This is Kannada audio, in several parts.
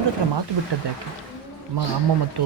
ಇವ್ರ ಹತ್ರ ಮಾತು ಬಿಟ್ಟದ್ದು ಯಾಕೆ? ಅಮ್ಮ ಮತ್ತು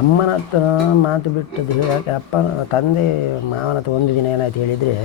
ಅಮ್ಮನ ಹತ್ರ ಮಾತು ಬಿಟ್ಟದ್ದು ಯಾಕೆ, ತಂದೆ ಮಾವನ ಹತ್ರ ಒಂದು ದಿನ ಏನಾಯ್ತು ಹೇಳಿದರೆ,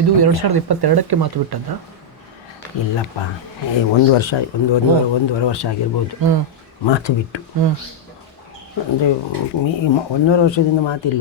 ಇದು 2022ಕ್ಕೆ ಮಾತು ಬಿಟ್ಟದ್ದ? ಇಲ್ಲಪ್ಪ, ಒಂದು ವರ್ಷ ಒಂದೂವರೆ ವರ್ಷ ಆಗಿರ್ಬೋದು ಮಾತು ಬಿಟ್ಟು. ಅಂದರೆ 1.5 ವರ್ಷದಿಂದ ಮಾತಿಲ್ಲ.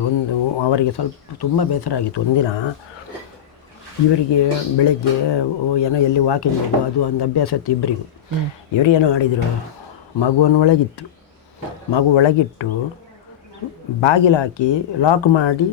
ಅವರಿಗೆ ಸ್ವಲ್ಪ ತುಂಬ ಬೇಸರ ಆಗಿತ್ತು. ಒಂದಿನ ಇವರಿಗೆ ಬೆಳಗ್ಗೆ ಏನೋ ಎಲ್ಲಿ ವಾಕಿಂಗ್ ಹೋಗುವ ಅದು ಒಂದು ಅಭ್ಯಾಸ ಇತ್ತು ಇಬ್ಬರಿಗೂ. ಇವರೇನೋ ಮಾಡಿದರು, ಮಗುವನ್ನು ಒಳಗಿಟ್ಟು ಬಾಗಿಲು ಹಾಕಿ ಲಾಕ್ ಮಾಡಿ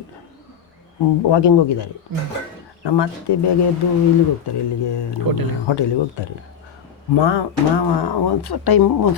ವಾಕಿಂಗ್ ಹೋಗಿದ್ದಾರೆ. ನಮ್ಮ ಅತ್ತೆ ಬೇಗ ಎದ್ದು ಇಲ್ಲಿಗೆ ಹೋಗ್ತಾರೆ, ಇಲ್ಲಿಗೆ ಹೋಟೆಲಿಗೆ ಹೋಗ್ತಾರೆ. ಮಾವ ಒಂದು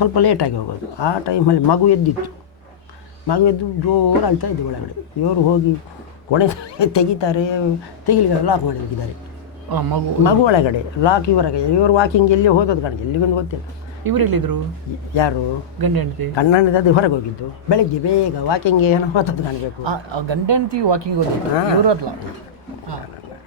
ಸ್ವಲ್ಪ ಲೇಟಾಗಿ ಹೋಗೋದು. ಆ ಟೈಮಲ್ಲಿ ಮಗು ಎದ್ದು ಜೋರು ಅಳ್ತಾ ಇದ್ದು ಒಳಗಡೆ. ಇವರು ಹೋಗಿ ಕೊನೆ ತೆಗಿತಾರೆ, ತೆಗಿಲಿಕ್ಕೆ ಲಾಕ್ ಮಾಡಿ ಹೋಗಿದ್ದಾರೆ. ಮಗು ಒಳಗಡೆ ಲಾಕ್ ಇವರು ವಾಕಿಂಗ್ ಎಲ್ಲಿ ಹೋದದ್ದು ಕಾಣಿಗೆ, ಎಲ್ಲಿಗೊಂದು ಗೊತ್ತಿಲ್ಲ. ಇವರು ಎಲ್ಲಿದ್ರು? ಯಾರು? ಗಂಡ ಹೆಂಡತಿ ಅದು ಹೊರಗೆ ಹೋಗಿದ್ದು. ಬೆಳಗ್ಗೆ ಬೇಗ ವಾಕಿಂಗ್ ಏನೋ ಹೋದದ್ದು ಕಾಣಬೇಕು. ಗಂಡ ಹೆಂಡತಿ ವಾಕಿಂಗ್ ಹೋದ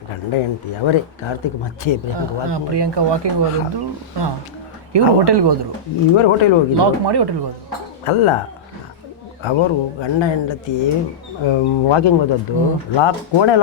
ಗಂಡ ಹೆಂಡತಿ ಅವರೇ, ಕಾರ್ತಿಕ್ ಮತ್ತೆ ಪ್ರಿಯಾಂಕಾ ವಾಕಿಂಗ್ ಹೋದದ್ದು. ಇವರು ಹೋಟೆಲ್ಗೆ ಹೋದರು. ಇವರು ಹೋಟೆಲ್ಗೆ ಹೋಗಿ ಲಾಕ್ ಮಾಡಿ ಹೋಟೆಲ್ಗೆ ಹೋದರು. ಅಲ್ಲ, ಅವರು ಗಂಡ ಹೆಂಡತಿ ವಾಕಿಂಗ್ ಹೋದದ್ದು. ಕೋಣೆ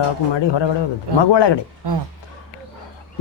ಲಾಕ್ ಮಾಡಿ ಹೊರಗಡೆ ಹೋದದ್ದು. ಮಗು ಒಳಗಡೆ.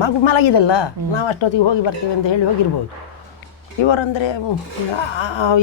ಮಗು ಮಲಗಿದಲ್ಲ, ನಾವು ಅಷ್ಟೊತ್ತಿಗೆ ಹೋಗಿ ಬರ್ತೀವಿ ಅಂತ ಹೇಳಿ ಹೋಗಿರ್ಬೋದು. ಇವರಂದರೆ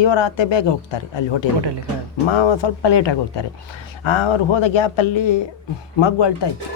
ಇವರ ಅತ್ತೆ ಬೇಗ ಹೋಗ್ತಾರೆ ಅಲ್ಲಿ ಹೋಟೆಲಿಗೆ, ಮಾವ ಸ್ವಲ್ಪ ಲೇಟಾಗಿ ಹೋಗ್ತಾರೆ. ಅವರು ಹೋದ ಗ್ಯಾಪಲ್ಲಿ ಮಗು ಅಳ್ತಾಯಿತ್ತು.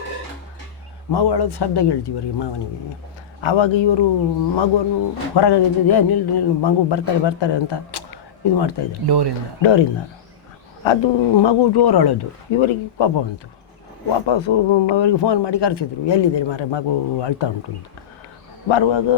ಮಗು ಅಳೋದು ಶಬ್ದ ಕೇಳ್ತೀವಿ ಇವರಿಗೆ, ಮಾವನಿಗೆ. ಆವಾಗ ಇವರು ಮಗುವನ್ನು ಹೊರಗೆ ನಿಲ್ಲು ಮಗು ಬರ್ತಾರೆ ಅಂತ ಇದು ಮಾಡ್ತಾಯಿದ್ರು ಡೋರಿಂದ. ಅದು ಮಗು ಜೋರು ಅಳೋದು. ಇವರಿಗೆ ಕೋಪ ಬಂತು. ವಾಪಸ್ಸು ಅವರಿಗೆ ಫೋನ್ ಮಾಡಿ ಕರೆಸಿದ್ರು, ಎಲ್ಲಿದ್ದೀರಿ ಮಾರೆ ಮಗು ಅಳ್ತಾ ಉಂಟು ಅಂತ. ಬರುವಾಗ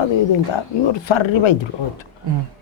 ಅದು ಇದು ಅಂತ ಇವರು ಸರ್ರಿ ಬೈದರು. ಅವತ್ತು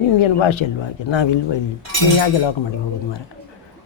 ನಿಮಗೇನು ಭಾಷೆ ಇಲ್ವಾ ಹಾಗೆ, ನಾವಿಲ್ವ ಇಲ್ಲಿ, ನೀವು ಯಾಕೆ ಲಾಕ್ ಮಾಡಿ ಹೋಗೋದು ಮಾರೆ,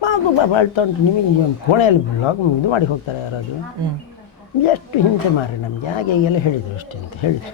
ಮಗು ಅಳ್ತಾ ಉಂಟು, ನಿಮಗೆ ಕೋಣೆಯಲ್ಲಿ ಲಾಕ್ ಇದು ಮಾಡಿ ಹೋಗ್ತಾರೆ ಯಾರಾದರೂ, ಎಷ್ಟು ಹಿಂಸೆ ಮಾರೆ ನಮಗೆ ಹಾಗೆ ಎಲ್ಲ ಹೇಳಿದರು ಅಷ್ಟೇ ಅಂತ ಹೇಳಿದ್ರು.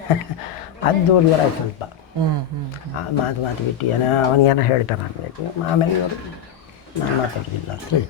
ಅದು ಜ್ವರ ಸ್ವಲ್ಪ ಮಾತು ಬಿಟ್ಟು ಅವನಿಗೇನೋ ಹೇಳ್ತಾನೆ ಅನ್ನಬೇಕು. ಆಮೇಲೆ ಇವರು ನಾನು ಮಾತಾಡೋದಿಲ್ಲ ಅಂತ ಹೇಳಿ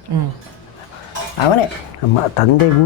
ಅವನೇ ತಂದೆಗೂ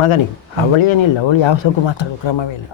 ಮಗನಿಗೂ. ಅವಳೇನಿಲ್ಲ, ಅವಳು ಯಾವ ಸೊಕ್ಕು ಮಾತಾಡೋ ಕ್ರಮವೇ ಇಲ್ಲ,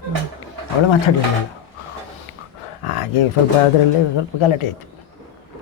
ಅವಳು ಮಾತಾಡಲಿಲ್ಲ. ಹಾಗೆ ಸ್ವಲ್ಪ ಅದರಲ್ಲೇ ಸ್ವಲ್ಪ ಗಲಾಟೆ ಆಯಿತು.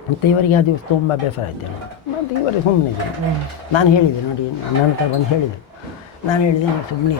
ಮತ್ತು ಇವರಿಗೆ ಆ ದಿವಸ ತುಂಬ ಬೇಸರ ಆಯಿತು. ಮತ್ತು ಇವರಿಗೆ ಸುಮ್ಮನೆ ಇದ್ದೀನಿ. ನಾನು ಹೇಳಿದೆ ನೋಡಿ, ನನ್ನ ಹತ್ರ ಬಂದು ಹೇಳಿದೆ. ನಾನು ಹೇಳಿದೆ, ನೀವು ಸುಮ್ಮನೆ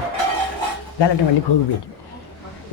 ಗಲಾಟೆ ಮಾಡಲಿಕ್ಕೆ ಹೋಗಬೇಡಿ,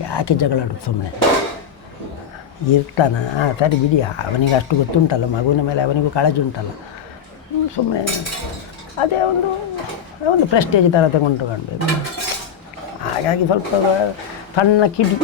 ಯಾಕೆ ಜಗಳಾಡೋದು, ಸುಮ್ಮನೆ ಇರ್ತಾನ. ಸರಿ ಬಿಡಿ, ಅವನಿಗೆ ಅಷ್ಟು ಗೊತ್ತುಂಟಲ್ಲ, ಮಗುವಿನ ಮೇಲೆ ಅವನಿಗೂ ಕಾಳಜಿ ಉಂಟಲ್ಲ, ಸುಮ್ಮನೆ ಅದೇ ಒಂದು ಪ್ರೆಸ್ಟೇಜ್ ಥರ ತಗೊಂಡು ಕಾಣಬೇಕು. ಹಾಗಾಗಿ ಸ್ವಲ್ಪ ಸಣ್ಣ ಕಿಡಿ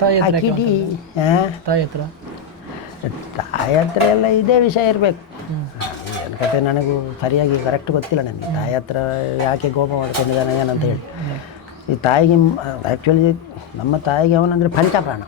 ತಾಯಿ ಹತ್ರ ಎಲ್ಲ ಇದೇ ವಿಷಯ ಇರಬೇಕು. ಏನು ಕತೆ ನನಗೂ ಸರಿಯಾಗಿ ಕರೆಕ್ಟ್ ಗೊತ್ತಿಲ್ಲ. ನನಗೆ ತಾಯಿ ಹತ್ರ ಯಾಕೆ ಕೋಪ ಮಾಡ್ಕೊಂಡಿದ್ದಾನೆ ಏನಂತ ಹೇಳಿ. ಈ ತಾಯಿಗೆ ಆ್ಯಕ್ಚುಲಿ ನಮ್ಮ ತಾಯಿಗೆ ಅವನಂದರೆ ಪಂಚಪ್ರಾಣ.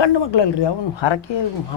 ಗಂಡು ಮಕ್ಕಳಲ್ರಿ, ಅವನು ಹರಕೆ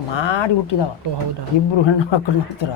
ಮಾಡಿ ಹುಟ್ಟಿದವ. ಹೌದಾ? ಇಬ್ಬರು ಹೆಣ್ಣು ಮಕ್ಕಳು ಮಾತ್ರ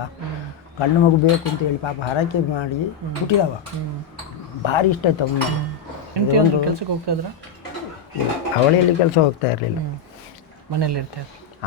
ಗಂಡು ಮಗು ಬೇಕು ಅಂತೇಳಿ ಪಾಪ ಹರಕೆ ಮಾಡಿ ಹುಟ್ಟಿದವ. ಭಾರಿ ಇಷ್ಟ ಆಯ್ತು ಅವನು. ಕೆಲಸಕ್ಕೆ ಹೋಗ್ತಾ ಇದ್ರ? ಅವಳೆಯಲ್ಲಿ ಕೆಲಸ ಹೋಗ್ತಾ ಇರಲಿಲ್ಲ, ಮನೆಯಲ್ಲಿ ಇರ್ತಾ.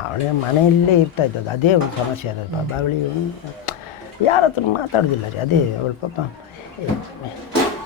ಅವಳೇ ಮನೆಯಲ್ಲೇ ಇರ್ತಾ ಇದ್ದದ್ದು. ಅದೇ ಒಂದು ಸಮಸ್ಯೆ ಅದ ಪಾಪ. ಅವಳಿ ಯಾರ ಹತ್ರ ಮಾತಾಡೋದಿಲ್ಲ ರೀ. ಅದೇ ಅವಳು ಪಾಪ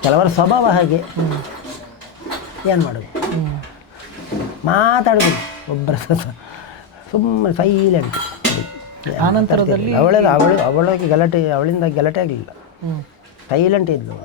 ಕೆಲವರ ಸ್ವಭಾವ ಹಾಗೆ. ಏನು ಮಾಡೋದು, ಮಾತಾಡೋದು ಒಬ್ಬರ ಸುಮ್ಮನೆ ಸೈಲೆಂಟ್. ಆನಂತರದಲ್ಲಿ ಅವಳಿಗೆ ಗಲಾಟೆ, ಅವಳಿಂದ ಗಲಾಟೆ ಆಗಲಿಲ್ಲ, ಸೈಲೆಂಟ್ ಇದ್ಲು.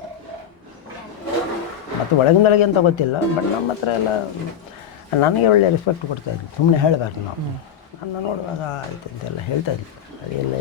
ಮತ್ತು ಒಳಗಿಂದೊಳಗೆ ಅಂತ ಗೊತ್ತಿಲ್ಲ, ಬಟ್ ನಮ್ಮ ಹತ್ರ ಎಲ್ಲ ನನಗೆ ಒಳ್ಳೆ ರೆಸ್ಪೆಕ್ಟ್ ಕೊಡ್ತಾಯಿದ್ರು. ಸುಮ್ಮನೆ ಹೇಳಬಾರ್ದು ನಾವು. ನನ್ನ ನೋಡುವಾಗ ಆಯ್ತು ಅಂತೆಲ್ಲ ಹೇಳ್ತಾಯಿದ್ವಿ. ಅದೆಲ್ಲ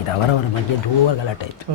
ಇದು ಅವರವರ ಬಗ್ಗೆ ದೂರ ಗಲಾಟೆ ಆಯಿತು,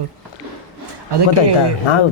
ಗೊತ್ತಾಯ್ತಾ. ನಾವು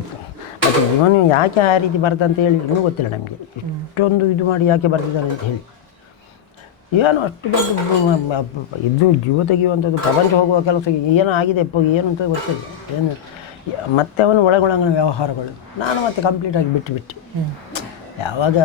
ಮತ್ತು ಇವನು ಯಾಕೆ ಆ ರೀತಿ ಬರ್ದಂತ ಹೇಳಿ ಇನ್ನೂ ಗೊತ್ತಿಲ್ಲ ನಮಗೆ. ಇಷ್ಟೊಂದು ಇದು ಮಾಡಿ ಯಾಕೆ ಬರ್ತಿದ್ದಾನೆ ಅಂತ ಹೇಳಿ. ಏನು ಅಷ್ಟು ದೊಡ್ಡ ಇದು ಜೀವ ತೆಗೆಯುವಂಥದ್ದು, ಪ್ರಪಂಚ ಹೋಗುವ ಕೆಲಸ ಏನೋ ಆಗಿದೆ ಏನು ಅಂತ ಗೊತ್ತಿಲ್ಲ. ಏನು ಮತ್ತೆ ಅವನು ಒಳಗೊಳಂಗನ ವ್ಯವಹಾರಗಳು ನಾನು ಮತ್ತೆ ಕಂಪ್ಲೀಟಾಗಿ ಬಿಟ್ಟು ಯಾವಾಗ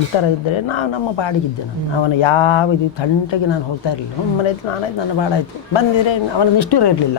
ಈ ಥರ ಇದ್ದರೆ ನಾನು ನಮ್ಮ ಪಾಡಿಗಿದ್ದೆ. ಅವನ ಯಾವ ಇದು ತಂಟೆಗೆ ನಾನು ಹೋಗ್ತಾ ಇರಲಿಲ್ಲ. ಮನೆ ಆಯ್ತು, ನಾನಾಯ್ತು, ನನ್ನ ಪಾಡಾಯಿತು. ಬಂದಿದ್ರೆ ಅವನ ನಿಷ್ಠೂರ ಇರಲಿಲ್ಲ.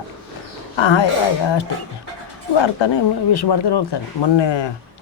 ಹಾಯ್ ಅಷ್ಟೇ ಬರ್ತಾನೆ, ವಿಶ್ ಮಾಡ್ತಾರೆ, ಹೋಗ್ತಾನೆ. ಮೊನ್ನೆ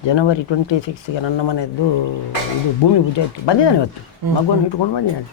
ಜನವರಿ 26ಗೆ ನನ್ನ ಮನೆಯದ್ದು ಇದು ಭೂಮಿ ಪೂಜೆ ಇತ್ತು, ಬಂದಿದ್ದಾನೆ. ಇವತ್ತು ಮಗುವನ್ನು ಇಟ್ಕೊಂಡು ಬಂದಿದ್ದಾನೆ.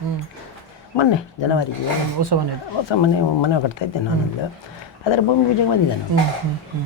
ಮೊನ್ನೆ ಜನವರಿಗೆ ಹೊಸ ಮನೆ ಕಟ್ತಾ ಇದ್ದೇನೆ ನಾನಂದು. ಅದರ ಭೂಮಿ ಪೂಜೆಗೆ ಬಂದಿದ್ದಾನೆ.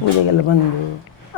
ಪೂಜೆಗೆಲ್ಲ ಬಂದು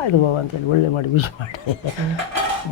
ಆಯ್ತು ಬಾಬಾ ಅಂತೇಳಿ ಒಳ್ಳೆ ಮಾಡಿ ವಿಶ್ ಮಾಡಿ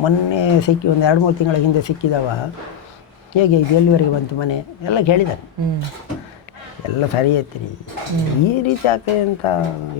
ಮೊನ್ನೆ ಸಿಕ್ಕಿ ಒಂದು 2-3 ತಿಂಗಳ ಹಿಂದೆ ಸಿಕ್ಕಿದವ ಹೇಗೆ ಇದು ಎಲ್ಲಿವರೆಗೆ ಬಂತು ಮನೆ ಎಲ್ಲ ಕೇಳಿದ್ದಾನೆ. ಎಲ್ಲ ಸರಿ ಐತ್ರಿ, ಈ ರೀತಿ ಆಗ್ತದೆ ಅಂತ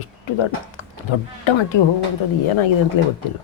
ಇಷ್ಟು ದೊಡ್ಡ ಮಟ್ಟಿಗೆ ಹೋಗುವಂಥದ್ದು ಏನಾಗಿದೆ ಅಂತಲೇ ಗೊತ್ತಿಲ್ಲ.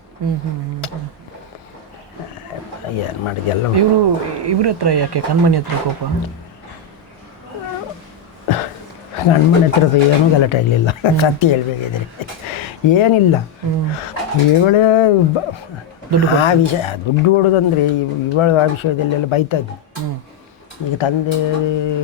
ಏನು ಮಾಡಿದೆ ಎಲ್ಲ ಇವ್ರ ಹತ್ರ ಯಾಕೆ ಕಣ್ಮಣಿ ಹತ್ರ ಕೋಪ? ಗಂಡ್ಮನೆ ಹತ್ರದ ಏನೂ ಗಲಾಟೆ ಆಗಲಿಲ್ಲ, ಸತ್ಯ ಹೇಳ್ಬೇಕಿದ್ರೆ ಏನಿಲ್ಲ. ಇವಳೇ ಆ ವಿಷಯ ದುಡ್ಡು ಕೊಡೋದಂದರೆ ಇವಳು ಆ ವಿಷಯದಲ್ಲೆಲ್ಲ ಬೈತಾ ಇದ್ದರು. ಈಗ ತಂದೆ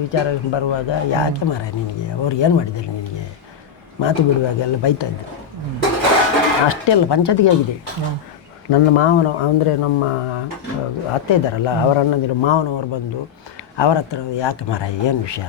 ವಿಚಾರ ಬರುವಾಗ ಯಾಕೆ ಮಾರ ನಿನಗೆ, ಅವ್ರು ಏನು ಮಾಡಿದ್ದಾರೆ ನಿನಗೆ ಮಾತು ಬಿಡುವಾಗ ಎಲ್ಲ ಬೈತಾ ಇದ್ದರು. ಅಷ್ಟೆಲ್ಲ ಪಂಚಾಯತಿಗೆ ಆಗಿದೆ. ನನ್ನ ಮಾವನ ಅಂದರೆ ನಮ್ಮ ಅತ್ತೆ ಇದ್ದಾರಲ್ಲ, ಅವರ ಅಣ್ಣಂದಿರು ಮಾವನವರು ಬಂದು ಅವರ ಹತ್ರ ಯಾಕೆ ಮಾರ ಏನು ವಿಷಯ,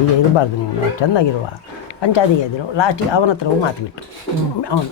ಈಗ ಇರಬಾರ್ದು ನೀನು ಚೆಂದಾಗಿರುವ ಪಂಚಾಯತಿಗೆ ಇದ್ದರು. ಲಾಸ್ಟಿಗೆ ಅವನ ಹತ್ರವೂ ಮಾತು ಬಿಟ್ಟು ಅವನು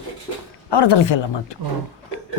ಅವ್ರ ಹತ್ರ ಸಲ್ಲ ಮಾತು.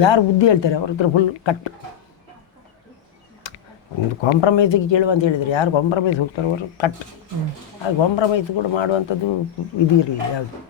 ಯಾರು ಬುದ್ಧಿ ಹೇಳ್ತಾರೆ ಅವ್ರ ಹತ್ರ ಫುಲ್ ಕಟ್ಟು. ಒಂದು ಕಾಂಪ್ರಮೈಸಿಗೆ ಕೇಳುವ ಅಂತ ಹೇಳಿದರೆ ಯಾರು ಕಾಂಪ್ರಮೈಸ್ ಹೋಗ್ತಾರೆ ಅವರು ಕಟ್ಟು. ಆ ಕಾಂಪ್ರಮೈಸ್ ಕೂಡ ಮಾಡುವಂಥದ್ದು ಇದು ಇರಲಿಲ್ಲ, ಯಾವುದು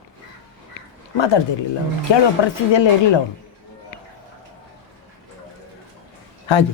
ಮಾತಾಡ್ತಿರ್ಲಿಲ್ಲ, ಅವನು ಕೇಳುವ ಪರಿಸ್ಥಿತಿಯಲ್ಲೇ ಇರಲಿಲ್ಲ ಅವನು. ಹಾಗೆ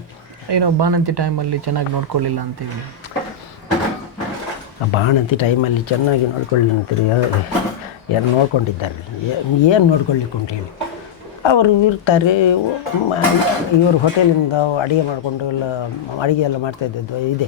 ಏನೋ ಬಾಣಂತಿ ಟೈಮಲ್ಲಿ ಚೆನ್ನಾಗಿ ನೋಡ್ಕೊಳ್ಳಿಲ್ಲ ಅಂತೇಳಿ. ಆ ಬಾಣಂತಿ ಟೈಮಲ್ಲಿ ಚೆನ್ನಾಗಿ ನೋಡ್ಕೊಳ್ಳಿ ಅಂತೀರಿ, ಯಾರು ನೋಡ್ಕೊಂಡಿದ್ದಾರೆ, ಏನು ನೋಡ್ಕೊಳ್ಳಿಕ್ಕೆ ಅಂತ ಹೇಳಿ ಅವರು ಇರ್ತಾರೆ. ಇವರು ಹೋಟೆಲಿಂದ ಅಡುಗೆ ಮಾಡಿಕೊಂಡು ಎಲ್ಲ ಅಡುಗೆ ಎಲ್ಲ ಮಾಡ್ತಾಯಿದ್ದದ್ದು ಇದೆ.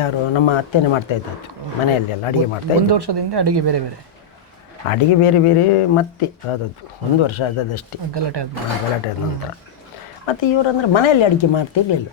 ಯಾರು ನಮ್ಮ ಅತ್ತೆನೇ ಮಾಡ್ತಾಯಿದ್ದದ್ದು ಮನೆಯಲ್ಲಿ ಎಲ್ಲ ಅಡುಗೆ ಮಾಡ್ತಾಯಿದ್ದು. 1 ವರ್ಷದಿಂದ ಅಡುಗೆ ಬೇರೆ ಬೇರೆ ಅಡುಗೆ ಬೇರೆ ಬೇರೆ ಮತ್ತೆ ಆದದ್ದು 1 ವರ್ಷ ಆದದ್ದಷ್ಟೇ, ಗಲಾಟೆ ಆದ ನಂತರ. ಮತ್ತು ಇವರಂದ್ರೆ ಮನೆಯಲ್ಲಿ ಅಡುಗೆ ಮಾಡ್ತಿರ್ಲಿಲ್ಲ,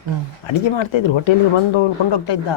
ಅಡುಗೆ ಮಾಡ್ತಾಯಿದ್ರು. ಹೋಟೆಲಿಗೆ ಬಂದು ಅವ್ನು ಕೊಂಡೋಗ್ತಾ ಇದ್ದ.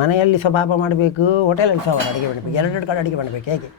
ಮನೆಯಲ್ಲಿ ಸಹ ಪಾಪ ಮಾಡಬೇಕು, ಹೋಟೆಲಲ್ಲಿ ಸಹ ಅವರು ಅಡುಗೆ ಮಾಡಬೇಕು, 2 ಕಡೆ ಅಡುಗೆ ಮಾಡಬೇಕು. ಹೇಗೆ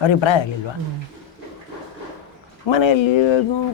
ಅವ್ರಿಗೆ ಪ್ರಾಯ ಆಗಲಿಲ್ವಾ? ಮನೆಯಲ್ಲಿ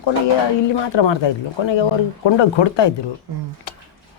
ಕೊನೆಗೆ ಇಲ್ಲಿ ಮಾತ್ರ ಮಾಡ್ತಾಯಿದ್ರು. ಕೊನೆಗೆ ಅವ್ರಿಗೆ ಕೊಂಡೋಗಿ ಕೊಡ್ತಾಯಿದ್ರು.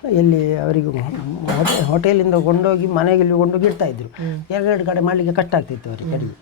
ಎಲ್ಲಿ ಅವರಿಗೆ ಹೋಟೆಲಿಂದ ಕೊಂಡೋಗಿ ಮನೆಗೆ ಕೊಂಡೋಗಿ ಇಡ್ತಾಯಿದ್ರು. 2 ಕಡೆ ಮಾಡಲಿಕ್ಕೆ ಕಷ್ಟ ಆಗ್ತಿತ್ತು ಅವರಿಗೆ ಅಡುಗೆ.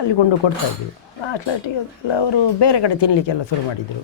ಅಲ್ಲಿ ಕೊಂಡು ಕೊಡ್ತಾಯಿದ್ರು. ಅಷ್ಟೊಟ್ಟಿಗೆ ಎಲ್ಲ ಅವರು ಬೇರೆ ಕಡೆ ತಿನ್ನಲಿಕ್ಕೆಲ್ಲ ಶುರು ಮಾಡಿದರು.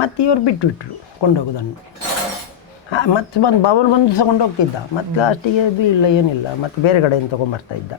ಮತ್ತು ಇವರು ಬಿಟ್ಟುಬಿಟ್ರು ಕೊಂಡೋಗೋದನ್ನು. ಮತ್ತು ಅವ್ರು ಬಂದು ಸಹ ಕೊಂಡೋಗ್ತಿದ್ದ. ಮತ್ತು ಲಾಸ್ಟಿಗೆ ಇದು ಇಲ್ಲ ಏನಿಲ್ಲ, ಮತ್ತು ಬೇರೆ ಕಡೆಯಿಂದ ತೊಗೊಂಬರ್ತಾಯಿದ್ದ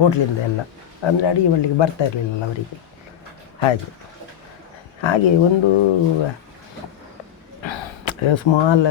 ಹೋಟ್ಲಿಂದ ಎಲ್ಲ. ಅಂದರೆ ಅಡುಗೆ ಮಾಡಲಿಕ್ಕೆ ಬರ್ತಾ ಇರಲಿಲ್ಲ ಅವರಿಗೆ. ಹಾಗೆ ಒಂದು small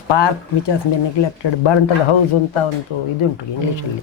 spark which has been neglected burnt the house ಅಂತ ಒಂದು ಇದುಂಟು ಇಂಗ್ಲೀಷಲ್ಲಿ.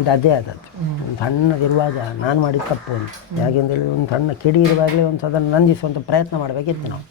ಇದು ಅದೇ ಆದದ್ದು. ಒಂದು ಸಣ್ಣದಿರುವಾಗ ನಾನು ಮಾಡಿದ ತಪ್ಪು ಅಂತ. ಯಾಕೆಂದೇಳಿ ಒಂದು ಸಣ್ಣ ಕಿಡಿ ಇರುವಾಗಲೇ ಒಂದು ಅದನ್ನು ನಂದಿಸುವಂಥ ಪ್ರಯತ್ನ ಮಾಡಬೇಕಿತ್ತು ನಾವು.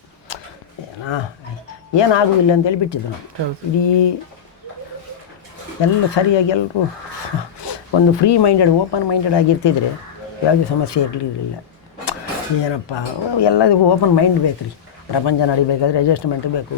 ಏನಾಗುವುದಿಲ್ಲ ಅಂತೇಳಿ ಬಿಟ್ಟಿದ್ದು ನಾವು. ಇಡೀ ಎಲ್ಲ ಸರಿಯಾಗಿ ಎಲ್ಲರೂ ಒಂದು ಫ್ರೀ ಮೈಂಡೆಡ್ ಓಪನ್ ಮೈಂಡೆಡ್ ಆಗಿರ್ತಿದ್ರೆ ಯಾವುದೇ ಸಮಸ್ಯೆ ಇರಲಿಲ್ಲ. ಏನಪ್ಪ ಎಲ್ಲದಕ್ಕೂ ಓಪನ್ ಮೈಂಡ್ ಬೇಕು ರೀ. ಪ್ರಪಂಚ ನಡಿಬೇಕಾದ್ರೆ ಅಡ್ಜಸ್ಟ್ಮೆಂಟ್ ಬೇಕು,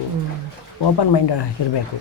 ಓಪನ್ ಮೈಂಡ್ ಇರಬೇಕು.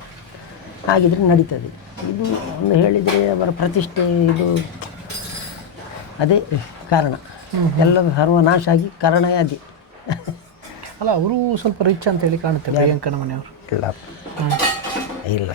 ಹಾಗಿದ್ರೆ ನಡೀತದೆ. ಇದು ಒಂದು ಹೇಳಿದರೆ ಅವರ ಪ್ರತಿಷ್ಠೆ ಇದು ಅದೇ ಕಾರಣ. ಎಲ್ಲದ ಸರ್ವನಾಶ ಆಗಿ ಕಾರಣವೇ ಅದೇ. ಅಲ್ಲ, ಅವರು ಸ್ವಲ್ಪ ರಿಚ್ ಅಂತೇಳಿ ಕಾಣುತ್ತೆ ಪ್ರಿಯಾಂಕನ ಮನೆಯವರು. ಇಲ್ಲ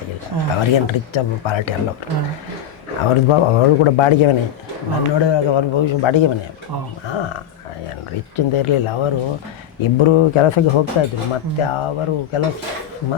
ಅವ್ರಿಗೇನು ರಿಚ್ ಪಾರ್ಟಿ ಅಲ್ಲ ಅವರು. ಅವ್ರದ್ದು ಅವರು ಕೂಡ ಬಾಡಿಗೆ ಮನೆ. ನಾನು ನೋಡುವಾಗ ಅವ್ರ ಬಹುಶಃ ಬಾಡಿಗೆ ಮನೆ. ಏನು ರಿಚ್ ಅಂತ ಇರಲಿಲ್ಲ. ಅವರು ಇಬ್ಬರು ಕೆಲಸಕ್ಕೆ ಹೋಗ್ತಾಯಿದ್ರು. ಮತ್ತು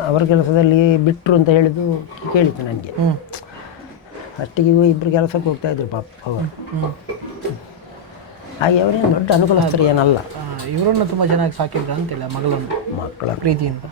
ಅವರ ಕೆಲಸದಲ್ಲಿ ಬಿಟ್ಟರು ಅಂತ ಹೇಳಿದ್ದು ಕೇಳಿತು ನನಗೆ. ಅಷ್ಟಿಗೆ ಇಬ್ಬರು ಕೆಲಸಕ್ಕೆ ಹೋಗ್ತಾಯಿದ್ರು ಪಾಪ ಅವರು. ಹಾಗೆ ಅವರೇನು ದೊಡ್ಡ ಅನುಕೂಲಸ್ಥರು ಏನಲ್ಲ. ಇವರನ್ನು ತುಂಬ ಚೆನ್ನಾಗಿ ಸಾಕಿದ್ರು ಅಂತಿಲ್ಲ ಮಕ್ಕಳ ಪ್ರೀತಿಯಿಂದ.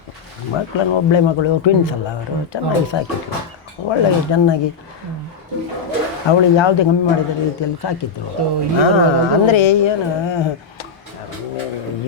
ಮಕ್ಕಳನ್ನು ಒಬ್ಬಳೆ ಮಗಳು ಟ್ವಿನ್ಸ್ ಅಲ್ಲ, ಅವರು ಚೆನ್ನಾಗಿ ಸಾಕಿದ್ರು. ಒಳ್ಳೆ ಚೆನ್ನಾಗಿ ಅವಳಿಗೆ ಯಾವುದೇ ಕಮ್ಮಿ ಮಾಡಿದ ರೀತಿಯಲ್ಲಿ ಸಾಕಿದ್ರು. ಅಂದರೆ ಏನು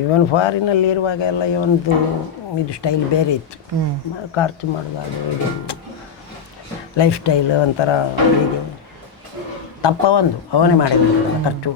ಇವನ್ ಫಾರಿನಲ್ಲಿ ಇರುವಾಗ ಎಲ್ಲ ಇವನದು ಇದು ಸ್ಟೈಲ್ ಬೇರೆ ಇತ್ತು. ಖರ್ಚು ಮಾಡೋದು ಇದು ಲೈಫ್ ಸ್ಟೈಲ್ ಒಂಥರ ಹೀಗೆ ತಪ್ಪ ಒಂದು ಅವನೇ ಮಾಡಿದ ಖರ್ಚು.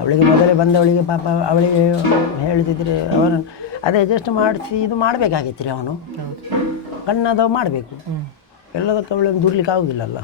ಅವಳಿಗೆ ಮೊದಲೇ ಬಂದವಳಿಗೆ ಪಾಪ ಅವಳಿಗೆ ಹೇಳ್ತಿದ್ರೆ ಅವನು ಅದೇ ಅಡ್ಜಸ್ಟ್ ಮಾಡಿಸಿ ಇದು ಮಾಡಬೇಕಾಗಿತ್ತು ರೀ. ಅವನು ಕಣ್ಣದವು ಮಾಡಬೇಕು. ಎಲ್ಲದಕ್ಕೆ ಅವಳನ್ನು ದುರ್ಲಿಕ್ಕೆ ಆಗೋದಿಲ್ಲಲ್ಲ.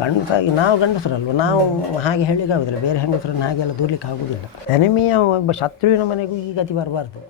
ಗಂಡಸಾಗಿ ನಾವು ಗಂಡಸರಲ್ವ, ನಾವು ಹಾಗೆ ಹೇಳಲಿಕ್ಕೆ ಆಗೋದಿಲ್ಲ. ಬೇರೆ ಹೆಂಗಸರನ್ನು ಹಾಗೆಲ್ಲ ದೂರ್ಲಿಕ್ಕೆ ಆಗೋದಿಲ್ಲ. ಎನಿಮಿಯ ಒಬ್ಬ ಶತ್ರುವಿನ ಮನೆಗೂ ಈ ಗತಿ ಬರಬಾರ್ದು.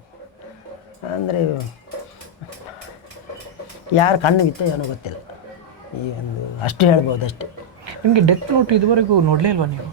ಅಂದರೆ ಯಾರು ಕಣ್ಣು ಬಿತ್ತೋ ಏನೋ ಗೊತ್ತಿಲ್ಲ. ಈ ಒಂದು ಅಷ್ಟು ಹೇಳ್ಬೋದು ಅಷ್ಟೇ. ನಿಮಗೆ ಡೆತ್ ನೋಟ್ ಇದುವರೆಗೂ ನೋಡಲೇ ಇಲ್ವಾ ನೀವು?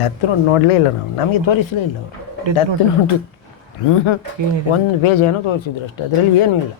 ಡೆತ್ ನೋಟ್ ನೋಡಲೇ ಇಲ್ಲ ನಾವು. ನಮಗೆ ತೋರಿಸಲೇ ಇಲ್ಲ ಅವರು ಡೆತ್ ನೋಟ್. 1 ಪೇಜ್ ಏನೋ ತೋರಿಸಿದ್ರು ಅಷ್ಟೇ. ಅದರಲ್ಲಿ ಏನೂ ಇಲ್ಲ.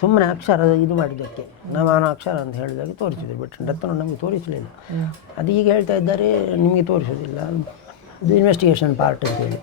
ಸುಮ್ಮನೆ ಅಕ್ಷರ ಇದು ಮಾಡಿದ್ದಕ್ಕೆ ನಾವು ಅಕ್ಷರ ಅಂತ ಹೇಳಿದಾಗ ತೋರಿಸಿದ್ರು. ಬಟ್ ಡೆತ್ ನೋಟ್ ನಮಗೆ ತೋರಿಸಲಿಲ್ಲ. ಅದು ಈಗ ಹೇಳ್ತಾ ಇದ್ದಾರೆ ನಿಮಗೆ ತೋರಿಸೋದಿಲ್ಲ, ಇದು ಇನ್ವೆಸ್ಟಿಗೇಷನ್ ಪಾರ್ಟ್ ಅಂತೇಳಿ.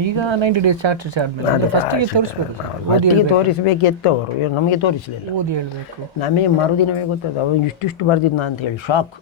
ಈಗ 90 ಡೇಸ್ ಚಾರ್ಜ್ ಶೀಟ್ ಆದಮೇಲೆ ಫಸ್ಟಿಗೆ ತೋರಿಸ್ಬೇಕು, ಒಟ್ಟಿಗೆ ತೋರಿಸಬೇಕಿತ್ತು ಅವರು, ನಮಗೆ ತೋರಿಸಲಿಲ್ಲ. ಓದಿ ಹೇಳಬೇಕು. ನಮಗೆ ಮರುದಿನವೇ ಗೊತ್ತದು ಅವನು ಇಷ್ಟಿಷ್ಟು ಬರ್ದಿದ್ನ ಅಂತ ಹೇಳಿ ಶಾಕ್.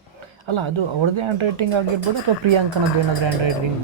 ಅಲ್ಲ, ಅದು ಅವ್ರದ್ದೇ ಹ್ಯಾಂಡ್ ರೈಟಿಂಗ್ ಆಗಿರ್ಬೋದು ಅಥವಾ ಪ್ರಿಯಾಂಕನದ್ದು ಏನಾದರೂ ಹ್ಯಾಂಡ್ ರೈಟಿಂಗ್?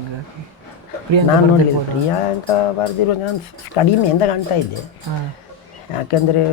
ನಾನು ನೋಡಲಿಲ್ಲ ಪ್ರಿಯಾಂಕ ಬರೆದಿರೋ ಚಾನ್ಸ್ ಕಡಿಮೆ ಅಂತ ಕಾಣ್ತಾ ಇದ್ದೆ. ಯಾಕೆಂದರೆ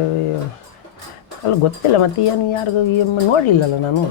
ಅಲ್ಲ ಗೊತ್ತಿಲ್ಲ, ಮತ್ತು ಏನು ಯಾರಿಗೂ ನೋಡಲಿಲ್ಲಲ್ಲ ನಾನು.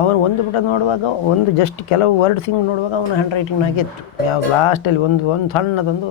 ಅವನು ಒಂದು ಪುಟ ನೋಡುವಾಗ ಒಂದು ಜಸ್ಟ್ ಕೆಲವು ವರ್ಡ್ಸಿಂಗ್ ನೋಡುವಾಗ ಅವನ ಹ್ಯಾಂಡ್ ರೈಟಿಂಗ್ನಾಗೆ ಇತ್ತು. ಯಾವ ಲಾಸ್ಟಲ್ಲಿ ಒಂದು ಸಣ್ಣದೊಂದು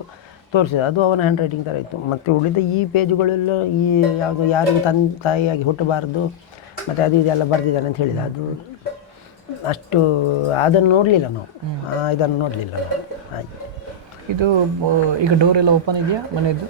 ತೋರಿಸಿದೆ, ಅದು ಅವನ ಹ್ಯಾಂಡ್ ರೈಟಿಂಗ್ ಥರ ಇತ್ತು. ಮತ್ತು ಉಳಿದ ಈ ಪೇಜುಗಳೆಲ್ಲ ಈ ಯಾವುದು ಯಾರಿಗೂ ತಾಯಿಯಾಗಿ ಹುಟ್ಟಬಾರ್ದು ಮತ್ತು ಅದು ಇದೆಲ್ಲ ಬರೆದಿದ್ದಾನೆ ಅಂತ ಹೇಳಿದ. ಅದು ಅಷ್ಟು ಅದನ್ನು ನೋಡಲಿಲ್ಲ ನಾವು, ಇದನ್ನು ನೋಡಲಿಲ್ಲ ನಾವು. ಹಾಗೆ ಇದು ಈಗ ಡೋರ್ ಎಲ್ಲ ಓಪನ್ ಇದೆಯಾ ಮನೆಯದ್ದು?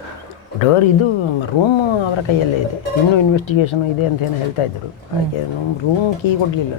ಡೋರ್ ಇದು ರೂಮ್ ಅವರ ಕೈಯಲ್ಲೇ ಇದೆ, ಇನ್ನೂ ಇನ್ವೆಸ್ಟಿಗೇಷನ್ ಇದೆ ಅಂತ ಏನೋ ಹೇಳ್ತಾ ಇದ್ದರು. ಹಾಗೆ ರೂಮ್ ಕೀ ಕೊಡಲಿಲ್ಲ,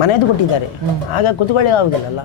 ಮನೆಯದು ಕೊಟ್ಟಿದ್ದಾರೆ. ಆಗ ಕುತ್ಕೊಳ್ಳಿ ಆಗೋದಿಲ್ಲಲ್ಲ,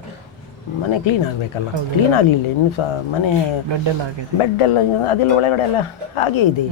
ಮನೆ ಕ್ಲೀನ್ ಆಗಬೇಕಲ್ಲ, ಕ್ಲೀನ್ ಆಗಲಿಲ್ಲ ಇನ್ನೂ ಸಹ. ಮನೆ ಬೆಡ್ಡೆಲ್ಲ ಅದೆಲ್ಲ ಒಳಗಡೆ ಎಲ್ಲ ಹಾಗೇ ಇದೆ.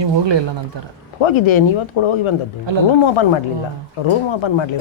ನೀವು ಹೋಗಲಿಲ್ಲ? ನಂತರ ಹೋಗಿದ್ದೆ, ಇವತ್ತು ಕೂಡ ಹೋಗಿ ಬಂದದ್ದು. ರೂಮ್ ಓಪನ್ ಮಾಡಲಿಲ್ಲ,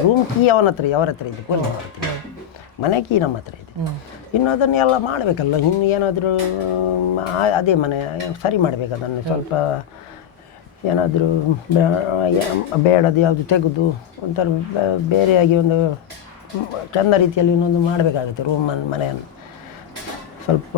ರೂಮ್ ಕೀ ಅವರ ಹತ್ರ ಇದೆ, ಪೊಲೀಸ್ ಅವರ ಹತ್ರ. ಮನೆ ಕೀ ನಮ್ಮ ಹತ್ರ ಇದೆ. ಇನ್ನು ಅದನ್ನು ಎಲ್ಲ ಮಾಡಬೇಕಲ್ಲ, ಇನ್ನು ಏನಾದರೂ ಅದೇ ಮನೆ ಸರಿ ಮಾಡಬೇಕು. ಅದನ್ನು ಸ್ವಲ್ಪ ಏನಾದರೂ ಬೇಡದು ಯಾವುದು ತೆಗೆದು ಒಂಥರ ಬೇರೆಯಾಗಿ ಒಂದು ಚೆಂದ ರೀತಿಯಲ್ಲಿ ಇನ್ನೊಂದು ಮಾಡಬೇಕಾಗುತ್ತೆ ಮನೆಯನ್ನು. ಸ್ವಲ್ಪ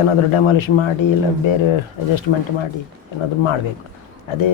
ಏನಾದರೂ ಡೆಮಾಲಿಷ್ ಮಾಡಿ ಇಲ್ಲ ಬೇರೆ ಅಡ್ಜಸ್ಟ್ಮೆಂಟ್ ಮಾಡಿ ಏನಾದರೂ ಮಾಡಬೇಕು. ಅದೇ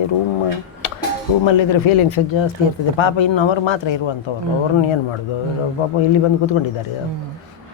ರೂಮಲ್ಲಿದ್ದರೆ ಫೀಲಿಂಗ್ಸ್ ಜಾಸ್ತಿ ಇರ್ತದೆ. ಪಾಪ ಇನ್ನು ಅವರು ಮಾತ್ರ ಇರುವಂಥವ್ರು, ಅವ್ರನ್ನ ಏನು ಮಾಡೋದು? ಪಾಪ ಇಲ್ಲಿ ಬಂದು ಕೂತ್ಕೊಂಡಿದ್ದಾರೆ,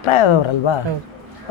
ಪ್ರಾಯದವರಲ್ವಾ,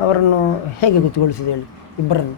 ಅವರನ್ನು ಹೇಗೆ ಕೂತ್ಕೊಳಿಸಿದೆ ಹೇಳಿ? ಇಬ್ಬರನ್ನು.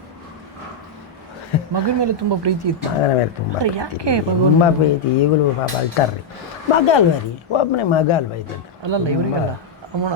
ಮಗನ ಮೇಲೆ ತುಂಬ ಪ್ರೀತಿ ಇತ್ತು. ಮಗನ ಮೇಲೆ ತುಂಬ ಪ್ರೀತಿ. ಈಗಲೂ ಪಾಪ ಅಳ್ತಾರ್ರಿ. ಮಗ ಅಲ್ವಾ ರೀ, ಒಬ್ಬನೇ ಮಗ ಅಲ್ವಾ ಇದು? ಅಲ್ಲಲ್ಲ, ಇವರಿಗೆಲ್ಲ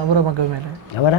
ಅವರ ಮಗ ಮೇಲೆ, ಅವರ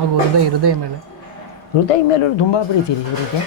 ಮಗು ಹೃದಯ ಮೇಲೆ ಮೇಲೂ ತುಂಬ ಪ್ರೀತಿ ರೀ ಇವರಿಗೆ.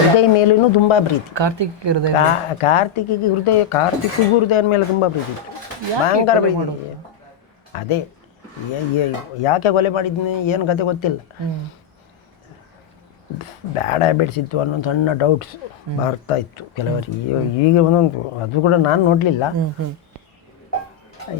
ಹೃದಯ ಮೇಲೂ ತುಂಬ ಪ್ರೀತಿ. ಕಾರ್ತಿಕ್ಕಿಗೂ ಹೃದಯದ ಮೇಲೆ ತುಂಬ ಪ್ರೀತಿ ಇತ್ತು, ಭಯಂಕರ ಪ್ರೀತಿ. ಅದೇ ಯಾಕೆ ಕೊಲೆ ಮಾಡಿದ್ನಿ ಏನು ಕತೆ ಗೊತ್ತಿಲ್ಲ. ಬ್ಯಾಡ್ ಹ್ಯಾಬಿಟ್ಸ್ ಇತ್ತು ಅನ್ನೋ ಸಣ್ಣ ಡೌಟ್ಸ್ ಬರ್ತಾ ಇತ್ತು ಕೆಲವರಿಗೆ. ಈಗ ಒಂದೊಂದು ಅದು ಕೂಡ ನಾನು ನೋಡಲಿಲ್ಲ,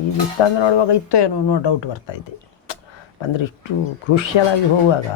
ಇದು ಇಷ್ಟ ಅಂದರೆ ನೋಡುವಾಗ ಇತ್ತು ಏನೋ ಅನ್ನೋ ಡೌಟ್ ಬರ್ತಾ ಇದೆ. ಅಂದರೆ ಇಷ್ಟು ಕ್ರೂಷಿಯಲ್ ಆಗಿ ಹೋಗುವಾಗ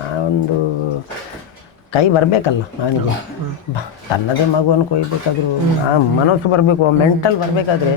ಆ ಒಂದು ಕೈ ಬರಬೇಕಲ್ಲ ಅವನಿಗೆ. ತನ್ನದೇ ಮಗುವನ್ನು ಕೊಯ್ಬೇಕಾದ್ರೂ ಆ ಮನಸ್ಸು ಬರಬೇಕು, ಮೆಂಟಲ್ ಬರಬೇಕಾದ್ರೆ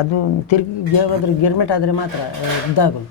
ಅದು ತಿರುಗಿ ಏನಾದರೂ ಗಿರ್ಮೆಟ್ ಆದರೆ ಮಾತ್ರ ಇದಾಗೋದು.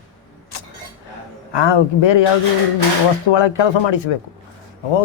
ಆ ಬೇರೆ ಯಾವುದೋ ಒಂದು ವಸ್ತು ಒಳಗೆ ಕೆಲಸ ಮಾಡಿಸಬೇಕು,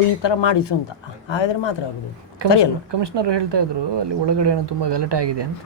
ಈ ಥರ ಮಾಡಿಸು ಅಂತ ಆದರೆ ಮಾತ್ರ ಆಗೋದು. ಸರಿಯಲ್ಲ? ಕಮಿಷನರ್ ಹೇಳ್ತಾ ಇದ್ರು ಅಲ್ಲಿ ಒಳಗಡೆ ಏನೋ ತುಂಬ ಗಲಾಟೆ ಆಗಿದೆ ಅಂತ.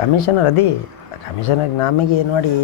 ಕಮಿಷನರ್ ನಮಗೆ ನೋಡಿ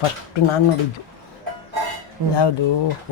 ಫಸ್ಟ್ ನಾನು ನೋಡಿದ್ದು ಯಾವುದು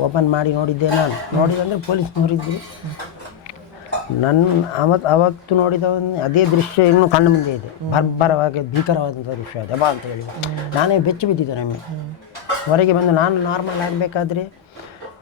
ಓಪನ್ ಮಾಡಿ ನೋಡಿದ್ದೆ. ನಾನು ನೋಡಿದಂದರೆ ಪೊಲೀಸ್ನವರಿದ್ದರು. ಅವತ್ತು ನೋಡಿದ ಅದೇ ದೃಶ್ಯ ಇನ್ನೂ ಕಣ್ಣು ಮುಂದೆ ಇದೆ. ಬರ್ಬರವಾಗಿ ಭೀಕರವಾದಂಥ ದೃಶ್ಯ ದಬ ಅಂತ ಹೇಳಿ ನಾನೇ ಬೆಚ್ಚಿ ಬಿದ್ದಿದ್ದೆ. ನಮಗೆ ಹೊರಗೆ ಬಂದು ನಾನು ನಾರ್ಮಲ್ ಆಗಬೇಕಾದ್ರೆ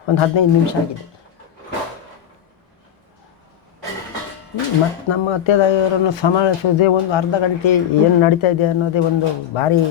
ಒಂದು 15 ನಿಮಿಷ ಆಗಿದೆ. ಮತ್ತು ನಮ್ಮ ಅತ್ತೆದಾಯವರನ್ನು ಸಮಾಳಿಸೋದೇ ಒಂದು ಅರ್ಧ ಗಂಟೆ ಏನು ನಡೀತಾ ಇದೆ ಅನ್ನೋದೇ ಒಂದು ಭಾರಿ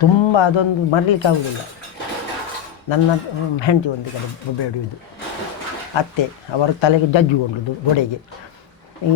ತುಂಬ ಅದೊಂದು ಮರಲಿಕ್ಕಾಗೋದಿಲ್ಲ. ನನ್ನ ಹೆಂಡತಿ ಒಂದು ಕಡೆ ಬೊಬ್ಬೆ ಹೊಡೆಯುವುದು, ಅತ್ತೆ ಅವರ ತಲೆಗೆ ಜಜ್ಜುಗೊಂಡದ್ದು ಗೋಡೆಗೆ. ಈ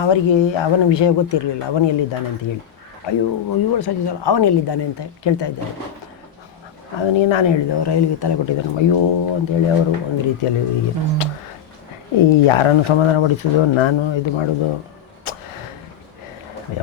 ಅವರಿಗೆ ಅವನ ವಿಷಯ ಗೊತ್ತಿರಲಿಲ್ಲ, ಅವನು ಎಲ್ಲಿದ್ದಾನೆ ಅಂತ ಹೇಳಿ. ಅಯ್ಯೋ 7 ಸಲ ಅವನು ಎಲ್ಲಿದ್ದಾನೆ ಅಂತ ಕೇಳ್ತಾ ಇದ್ದಾರೆ. ಅವನಿಗೆ ನಾನು ಹೇಳಿದೆ, ಅವರು ರೈಲಿಗೆ ತಲೆ ಕೊಟ್ಟಿದ್ದಾನೆ ಅಯ್ಯೋ ಅಂತೇಳಿ. ಅವರು ಒಂದು ರೀತಿಯಲ್ಲಿ ಹೀಗೆ ಈ ಯಾರನ್ನು ಸಮಾಧಾನ ಪಡಿಸೋದು, ನಾನು ಇದು ಮಾಡೋದು.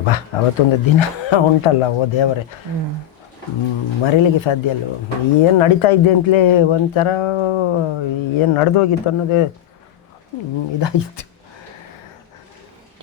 ಬಾ ಅವತ್ತೊಂದು ದಿನ ಉಂಟಲ್ಲ, ಓ ದೇವರೇ, ಮರೀಲಿಕ್ಕೆ ಸಾಧ್ಯ ಅಲ್ಲ. ಏನು ನಡೀತಾ ಇದ್ದೆ ಅಂತಲೇ ಒಂಥರ ಏನು ನಡೆದೋಗಿತ್ತು ಅನ್ನೋದೇ ಇದಾಗಿತ್ತು.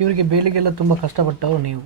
ಇವರಿಗೆ ಬೇಲಿಗೆಲ್ಲ ತುಂಬ ಕಷ್ಟಪಟ್ಟವು ನೀವು?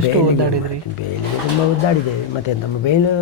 ಎಷ್ಟು ಒದ್ದಾಡಿದ್ರಿ? ಬೇಲಿಗೆ ತುಂಬ ಒದ್ದಾಡಿದ್ದೇವೆ. ಮತ್ತು ನಮ್ಮ ಬೇಲು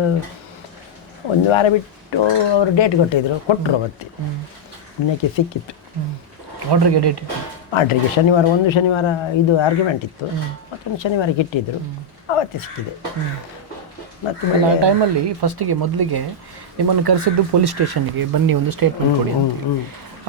1 ವಾರ ಬಿಟ್ಟು ಅವರು ಡೇಟ್ ಕೊಟ್ಟಿದ್ರು, ಕೊಟ್ಟರು. ಅವತ್ತೆ ಇನ್ನಕ್ಕೆ ಸಿಕ್ಕಿತ್ತು. ಆರ್ಡ್ರಿಗೆ ಡೇಟ್ ಇತ್ತು? ಆರ್ಡ್ರಿಗೆ ಶನಿವಾರ, ಒಂದು ಶನಿವಾರ ಇದು ಆರ್ಗ್ಯುಮೆಂಟ್ ಇತ್ತು, ಮತ್ತೊಂದು ಶನಿವಾರಕ್ಕೆ ಇಟ್ಟಿದ್ದರು, ಅವತ್ತೇ ಸಿಕ್ಕಿದೆ. ಮತ್ತು ಆ ಟೈಮಲ್ಲಿ ಮೊದಲಿಗೆ ನಿಮ್ಮನ್ನು ಕರೆಸಿದ್ದು ಪೊಲೀಸ್ ಸ್ಟೇಷನ್ಗೆ ಬನ್ನಿ ಒಂದು ಸ್ಟೇಟ್ಮೆಂಟ್ ಕೊಡಿ.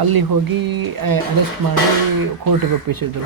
ಅಲ್ಲಿ ಹೋಗಿ ಅರೆಸ್ಟ್ ಮಾಡಿ ಕೋರ್ಟಿಗೆ ಒಪ್ಪಿಸಿದ್ರು.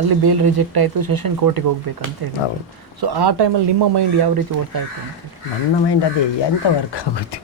ಅಲ್ಲಿ ಬೇಲ್ ರಿಜೆಕ್ಟ್ ಆಯಿತು, ಸೆಷನ್ ಕೋರ್ಟಿಗೆ ಹೋಗ್ಬೇಕಂತ ಹೇಳಿ. ಸೊ ಆ ಟೈಮಲ್ಲಿ ನಿಮ್ಮ ಮೈಂಡ್ ಯಾವ ರೀತಿ ಓಡ್ತಾ ಇತ್ತು? ನನ್ನ ಮೈಂಡ್ ಅದೇ ಎಂಥ ವರ್ಕ್ ಆಗುತ್ತೆ,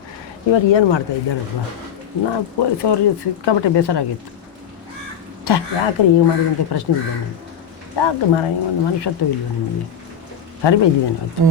ಇವರು ಏನು ಮಾಡ್ತಾ ಇದ್ದಾರಲ್ವ. ನಾವು ಪೊಲೀಸ್ ಅವ್ರಿಗೆ ಸಿಕ್ಕಾಪಟ್ಟೆ ಬೇಸರ ಆಗಿತ್ತು. ಯಾಕ್ರಿ ಈಗ ಮಾಡಿದಂತೆ ಪ್ರಶ್ನೆ ಇದ್ದಾನೆ, ಯಾಕೆ ಮಾರ ಒಂದು ಮನುಷ್ಯತ್ವ ಇಲ್ವ ನಿಮಗೆ? ಸರಿ ಬೈದಿದ್ದೇನೆ ಅವತ್ತು.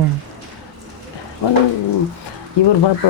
ಒಂದು ಇವರು ಪಾಪ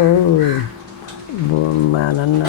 ನನ್ನ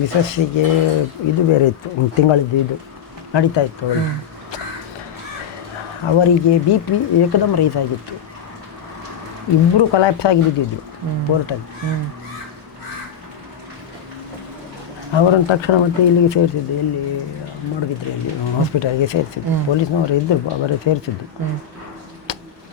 ಮಿಸಸ್ಸಿಗೆ ಇದು ಬೇರೆ ಇತ್ತು, ಒಂದು ತಿಂಗಳದ್ದು ಇದು ನಡೀತಾ ಇತ್ತು ಅವರಿಗೆ. ಅವರಿಗೆ ಬಿ ಪಿ ಏಕದಮ್ ರೈಸ್ ಆಗಿತ್ತು. ಇಬ್ಬರು ಕೊಲ್ಯಾಪ್ಸ್ ಆಗಿ ಬಿದ್ದಿದ್ರು ಕೋರ್ಟಲ್ಲಿ. ಅವರನ್ನು ತಕ್ಷಣ ಮತ್ತೆ ಇಲ್ಲಿಗೆ ಸೇರಿಸಿದ್ದು, ಎಲ್ಲಿ ಮೂಡುಬಿದ್ರೆಯಲ್ಲಿ ಹಾಸ್ಪಿಟಲ್ಗೆ ಸೇರಿಸಿದ್ದು. ಪೊಲೀಸ್ನವರು ಇದ್ದರು, ಅವರೇ ಸೇರಿಸಿದ್ದು.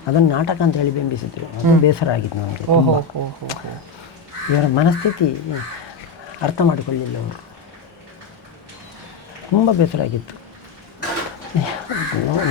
ಅದನ್ನು ನಾಟಕ ಅಂತ ಹೇಳಿ ಬಿಂಬಿಸಿದ್ರು. ಅದು ಬೇಸರ ಆಗಿತ್ತು ನನಗೆ. ಇವರ ಮನಸ್ಥಿತಿ ಅರ್ಥ ಮಾಡಿಕೊಳ್ಳಿಲ್ಲ ಅವರು. ತುಂಬ ಬೇಸರ ಆಗಿತ್ತು.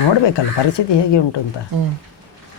ನೋಡಬೇಕಲ್ಲ ಪರಿಸ್ಥಿತಿ ಹೇಗೆ ಉಂಟು ಅಂತ.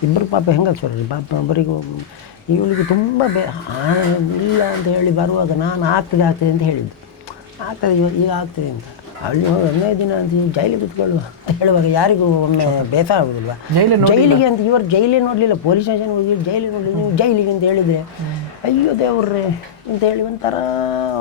ಇಬ್ಬರು ಪಾಪ ಹೆಂಗಸರು ಪಾಪ. ಒಬ್ಬರಿಗೂ ಇವಳಿಗೆ ತುಂಬ ಇಲ್ಲ ಅಂತ ಹೇಳಿ ಬರುವಾಗ ನಾನು ಆಗ್ತದೆ ಅಂತ ಹೇಳಿದ್ದು. ಆಗ್ತದೆ ಈಗ ಆಗ್ತದೆ ಅಂತ. ಅಲ್ಲಿ 15 ದಿನ ಅಂತ ಜೈಲಿಗೆ ಕೂತ್ಕೊಳ್ಳುವ ಅಂತ ಹೇಳುವಾಗ ಯಾರಿಗೂ ಒಮ್ಮೆ ಬೇಸರ ಆಗೋದಿಲ್ವಾ? ಜೈಲಿಗೆ ಅಂತ ಇವರು ಜೈಲೇ ನೋಡಲಿಲ್ಲ, ಪೊಲೀಸ್ ಸ್ಟೇಷನ್ ಹೋಗಿ ಜೈಲಿಗೆ ನೋಡಲಿಲ್ಲ, ನೀವು ಜೈಲಿಗೆ ಅಂತ ಹೇಳಿದರೆ ಅಯ್ಯೋ ದೇವ್ರೇ ಅಂತ ಹೇಳಿ ಒಂಥರ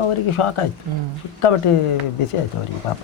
ಅವರಿಗೆ ಶಾಕ್ ಆಯಿತು. ಸಿಕ್ಕಾಪಟ್ಟೆ ಬಿಸಿ ಆಯಿತು ಅವರಿಗೆ ಪಾಪ.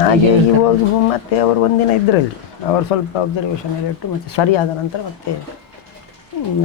ಹಾಗೆ ಹೋಗಿ ಮತ್ತೆ ಅವರು ಒಂದಿನ ಇದ್ದರಲ್ಲಿ ಅವರು ಸ್ವಲ್ಪ ಅಬ್ಸರ್ವೇಷನಲ್ಲಿ ಇಟ್ಟು ಮತ್ತೆ ಸರಿಯಾದ ನಂತರ ಮತ್ತೆ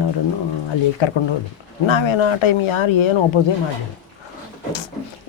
ಅವರನ್ನು ಅಲ್ಲಿ ಕರ್ಕೊಂಡು ಹೋದರು. ನಾವೇನು ಆ ಟೈಮ್ ಯಾರು ಏನು ಒಪ್ಪೋದೇ ಮಾಡಲಿಲ್ಲ.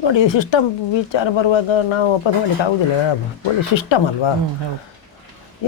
ನೋಡಿ, ಸಿಸ್ಟಮ್ ವಿಚಾರ ಬರುವಾಗ ನಾವು ವಾಪಸ್ ಮಾಡಲಿಕ್ಕೆ ಆಗೋದಿಲ್ಲ. ಪೊಲೀಸ್ ಸಿಸ್ಟಮ್ ಅಲ್ವಾ,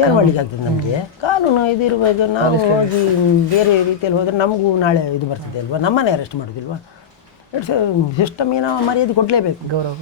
ಏನು ಮಾಡಲಿಕ್ಕೆ ಆಗ್ತದೆ ನಮಗೆ? ಕಾನೂನು ಇದಿರುವಾಗ ನಾವು ಹೋಗಿ ಬೇರೆ ರೀತಿಯಲ್ಲಿ ಹೋದರೆ ನಮಗೂ ನಾಳೆ ಇದು ಬರ್ತದೆ ಅಲ್ವಾ, ನಮ್ಮನ್ನೇ ಅರೆಸ್ಟ್ ಮಾಡೋದಿಲ್ವಾ? ಇಟ್ಸ್ ಸಿಸ್ಟಮ್ಗೆ ನಾವು ಮರ್ಯಾದೆ ಕೊಡಲೇಬೇಕು, ಗೌರವ.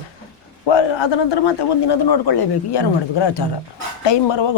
ಅದ ನಂತರ ಮತ್ತೆ ಒಂದಿನ ಅದು ನೋಡ್ಕೊಳ್ಳೇಬೇಕು. ಏನು ಮಾಡೋದು? ಗ್ರಾಚಾರ. ಟೈಮ್ ಬರುವಾಗ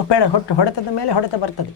ಹೊಡೆತದ ಮೇಲೆ ಹೊಡೆತ ಬರ್ತದೆ.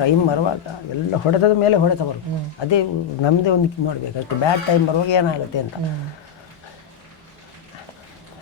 ಟೈಮ್ ಬರುವಾಗ ಎಲ್ಲ ಹೊಡೆತದ ಮೇಲೆ ಹೊಡೆತ ಬರುತ್ತೆ. ಅದೇ ನಮ್ಮದೇ ಒಂದು ನೋಡಬೇಕು ಅಷ್ಟು. ಬ್ಯಾಡ್ ಟೈಮ್ ಬರುವಾಗ ಏನಾಗುತ್ತೆ ಅಂತ.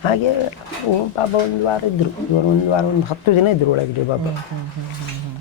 ಹಾಗೆ ಪಾಪ ಒಂದು ವಾರ ಇದ್ದರು ಇವರು. ಒಂದು 10 ದಿನ ಇದ್ದರು ಒಳಗಿದೆ ಪಾಪ.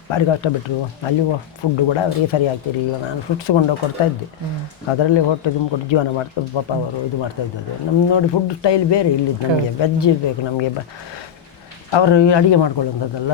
ಭಾರಿ ಕಷ್ಟ ಬಿಟ್ಟರು. ಅಲ್ಲಿ ಫುಡ್ಡು ಕೂಡ ಅವರಿಗೆ ಸರಿ ಆಗ್ತಿರಲಿಲ್ಲ. ನಾನು ಫುಡ್ಸ್ಕೊಂಡು ಕೊಡ್ತಾಯಿದ್ದೆ. ಅದರಲ್ಲಿ ಹೊಟ್ಟೆ ತುಂಬಿಕೊಟ್ಟು ಜೀವನ ಮಾಡ್ತಾ ಪಾಪ ಅವರು ಇದು ಮಾಡ್ತಾಯಿದ್ದದ್ದು. ನಮ್ಮ ನೋಡಿ ಫುಡ್ ಸ್ಟೈಲ್ ಬೇರೆ ಇಲ್ಲಿದ್ದು. ನಮಗೆ ವೆಜ್ ಬೇಕು, ನಮಗೆ ಅವರು ಅಡುಗೆ ಮಾಡ್ಕೊಳ್ಳುವಂಥದ್ದಲ್ಲ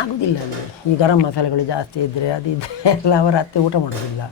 ಆಗೋದಿಲ್ಲ. ಅಲ್ಲಿ ಈ ಗರಂ ಮಸಾಲೆಗಳು ಜಾಸ್ತಿ ಇದ್ದರೆ ಅದು ಎಲ್ಲ ಅವರ ಅತ್ತೆ ಊಟ ಮಾಡೋದಿಲ್ಲ.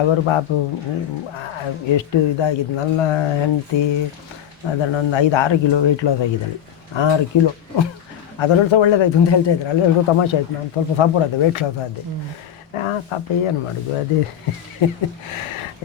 ಅವರು ಪಾಪ ಎಷ್ಟು ಇದಾಗಿದ್ದು. ನನ್ನ ಹೆಂಡತಿ ಅದನ್ನು ಒಂದು 5-6 ಕಿಲೋ ವೆಯ್ಟ್ ಲಾಸ್ ಆಗಿದ್ದಾಳೆ. 6 ಕಿಲೋ. ಅದರಲ್ಲೂ ಸಹ ಒಳ್ಳೇದಾಯ್ತು ಅಂತ ಹೇಳ್ತಾ ಇದ್ದಾರೆ. ಅಲ್ಲೆಲ್ಲರೂ ತಮಾಷೆ ಆಯಿತು. ನಾನು ಸ್ವಲ್ಪ ಸಾಪುರದೆ ವೆಯ್ಟ್ ಲಾಸ್ ಆದೆ. ಪಾಪ ಏನು ಮಾಡೋದು, ಅದೇ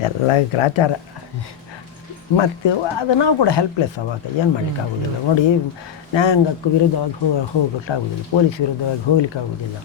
ಎಲ್ಲ ಗ್ರಾಚಾರ. ಮತ್ತು ಅದು ನಾವು ಕೂಡ ಹೆಲ್ಪ್ಲೆಸ್ ಅವಾಗ. ಏನು ಮಾಡಲಿಕ್ಕಾಗೋದಿಲ್ಲ. ನೋಡಿ, ನ್ಯಾಯಾಂಗಕ್ಕೂ ವಿರುದ್ಧವಾಗಿ ಹೋಗೋಕ್ಕಾಗೋದಿಲ್ಲ, ಪೊಲೀಸ್ ವಿರುದ್ಧವಾಗಿ ಹೋಗ್ಲಿಕ್ಕಾಗೋದಿಲ್ಲ.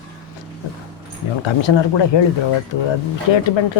ಇವನು ಕಮಿಷನರ್ ಕೂಡ ಹೇಳಿದರು ಅವತ್ತು. ಅದು ಸ್ಟೇಟ್ಮೆಂಟ್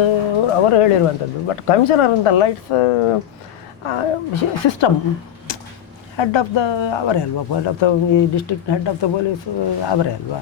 ಅವರು ಹೇಳಿರುವಂಥದ್ದು. ಬಟ್ ಕಮಿಷನರ್ ಅಂತಲ್ಲ, it's system. Head of the ಅವರೇ ಅಲ್ವಾ, head of the district head of the police ಅವರೇ ಅಲ್ವಾ.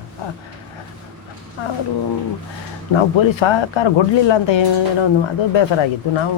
ಅವರು ನಾವು ಪೊಲೀಸ್ ಸಹಕಾರ ಕೊಡಲಿಲ್ಲ ಅಂತ ಏನೋ ಒಂದು ಅದು ಬೇಸರ ಆಗಿತ್ತು. ನಾವು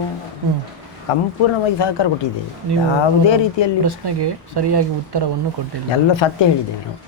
ಸಂಪೂರ್ಣವಾಗಿ ಸಹಕಾರ ಕೊಟ್ಟಿದ್ದೇವೆ. ಯಾವುದೇ ರೀತಿಯಲ್ಲಿ ಪ್ರಶ್ನೆಗೆ ಸರಿಯಾಗಿ ಉತ್ತರವನ್ನು ಕೊಟ್ಟಿಲ್ಲ. ಎಲ್ಲ ಸತ್ಯ ಹೇಳಿದ್ದೇವೆ ನಾವು.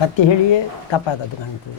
ಸತ್ಯ ಹೇಳಿಯೇ ತಪ್ಪಾದದ್ದು ಕಾಣ್ತದೆ.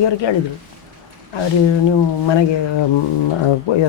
ಇವರು ಕೇಳಿದರು, ಅವರು ನೀವು ಮನೆಗೆ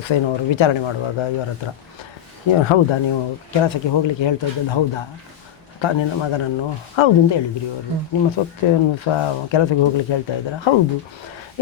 SIನವರು ವಿಚಾರಣೆ ಮಾಡುವಾಗ ಇವರ ಹತ್ರ, ಹೌದಾ ನೀವು ಕೆಲಸಕ್ಕೆ ಹೋಗಲಿಕ್ಕೆ ಹೇಳ್ತಾ ಇದ್ದದ್ದು ಹೌದಾ? ನಿನ್ನ ಮಗನನ್ನು ಹೌದು ಅಂತ ಹೇಳಿದ್ರು ಇವರು. ನಿಮ್ಮ ಸೊತ್ತೆಯನ್ನು ಸಹ ಕೆಲಸಕ್ಕೆ ಹೋಗ್ಲಿಕ್ಕೆ ಹೇಳ್ತಾ ಇದ್ದಾರೆ. ಹೌದು,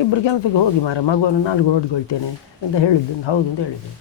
ಇಬ್ಬರು ಕೆಲಸಕ್ಕೆ ಹೋಗಿ ಮಗುವನ್ನು ನಾನು ನೋಡಿಕೊಳ್ತೇನೆ ಅಂತ ಹೇಳಿದ್ದು ಹೌದು ಅಂತ ಹೇಳಿದ್ರು.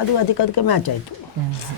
ಅದು ಅದಕ್ಕೆ ಮ್ಯಾಚ್ ಆಯಿತು.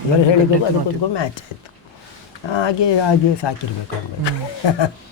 ಇವರು ಹೇಳಿದ್ದು ಅದಕ್ಕೂ ಮ್ಯಾಚ್ ಆಯಿತು. ಹಾಗೆ ಸಾಕಿರಬೇಕು ಅಂದ್ಬೇಕು.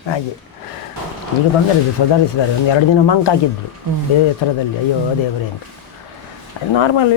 ಹಾಗೆ ಈಗ ತೊಂದರೆ ಇದೆ, ಸುಧಾರಿಸಿದ್ದಾರೆ. 1-2 ದಿನ ಮಂಕ್ ಹಾಕಿದ್ರು ಬೇಸರದಲ್ಲಿ, ಅಯ್ಯೋ ದೇವರೇ ಅಂತ. ನಾರ್ಮಲ್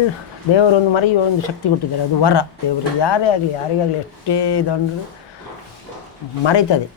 ದೇವರೊಂದು ಮರೆಯುವ ಒಂದು ಶಕ್ತಿ ಕೊಟ್ಟಿದ್ದಾರೆ, ಅದು ವರ. ದೇವರಿಗೆ ಯಾರಿಗಾಗಲಿ ಎಷ್ಟೇ ಇದಂದರೂ ಮರೀತದೆ.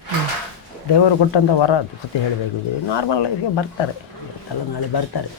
ದೇವರು ಕೊಟ್ಟಂಥ ವರ ಅದು. ಸತ್ಯ ಹೇಳಬೇಕು. ನಾರ್ಮಲ್ ಲೈಫ್ಗೆ ಬರ್ತಾರೆ, ಎಲ್ಲ ನಾಳೆ ಬರ್ತಾರೆ.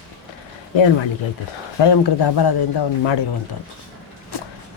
ಏನು ಮಾಡಲಿಕ್ಕೆ ಆಯ್ತದೆ? ಸ್ವಯಂಕೃತ ಅಪರಾಧದಿಂದ ಅವನು ಮಾಡಿರುವಂಥದ್ದು.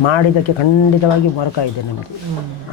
ಮಾಡಿದ್ದಕ್ಕೆ ಖಂಡಿತವಾಗಿ ಮರುಕಾಯಿದೆ ನಮಗೆ.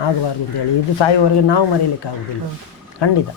ಆಗಬಾರ್ದು ಅಂತೇಳಿ ಇದು ಸಾಯುವವರೆಗೆ ನಾವು ಮರೀಲಿಕ್ಕಾಗೋದಿಲ್ಲ ಖಂಡಿತ.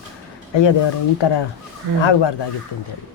ಅಯ್ಯ ದೇವರೇ ಈ ಥರ ಆಗಬಾರ್ದಾಗಿತ್ತು ಅಂತೇಳಿ.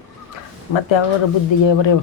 ಮತ್ತು ಅವರ ಬುದ್ಧಿಗೆ ಅವರೇ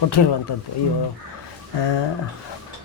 ಕೊಟ್ಟಿರುವಂಥದ್ದು. ಅಯ್ಯೋ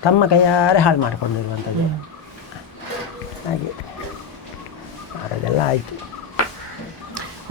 ತಮ್ಮ ಕೈಯಾರೆ ಹಾಳು ಮಾಡಿಕೊಂಡಿರುವಂಥದ್ದು. ಹಾಗೆ ಅದೆಲ್ಲ ಆಯಿತು.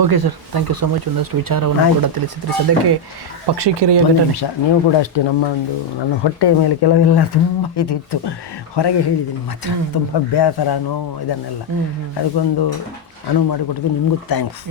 Okay sir, thank you so much. ಒಂದಷ್ಟು ವಿಚಾರವನ್ನು ಕೂಡ ತಿಳಿಸಿದ್ರಿ. ಸದ್ಯಕ್ಕೆ ಪಕ್ಷಿಕೆರೆಯ ನಿಮಿಷ ನೀವು ಕೂಡ ಅಷ್ಟೇ. ನನ್ನ ಹೊಟ್ಟೆಯ ಮೇಲೆ ಕೆಲವೆಲ್ಲ ತುಂಬ ಇದಿತ್ತು, ಹೊರಗೆ ಹೇಳಿದ್ದೀನಿ ಮಾತ್ರ. ತುಂಬ ಬೇಸರ, ನೋವು ಇದನ್ನೆಲ್ಲ. ಅದಕ್ಕೊಂದು ಅನುವು ಮಾಡಿಕೊಟ್ಟಿದ್ದು ನಿಮಗೂ ಥ್ಯಾಂಕ್ಸ್.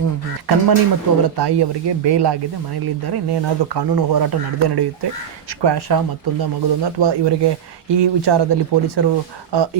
ಕಣ್ಮಣಿ ಮತ್ತು ಅವರ ತಾಯಿಯವರಿಗೆ ಬೇಲ್ ಆಗಿದೆ, ಮನೆಯಲ್ಲಿದ್ದಾರೆ. ಇನ್ನೇನಾದರೂ ಕಾನೂನು ಹೋರಾಟ ನಡೆಯುತ್ತೆ. ಸ್ಕ್ವಾಶ ಮತ್ತೊಂದು ಮಗದೊಂದು, ಅಥವಾ ಇವರಿಗೆ ಈ ವಿಚಾರದಲ್ಲಿ ಪೊಲೀಸರು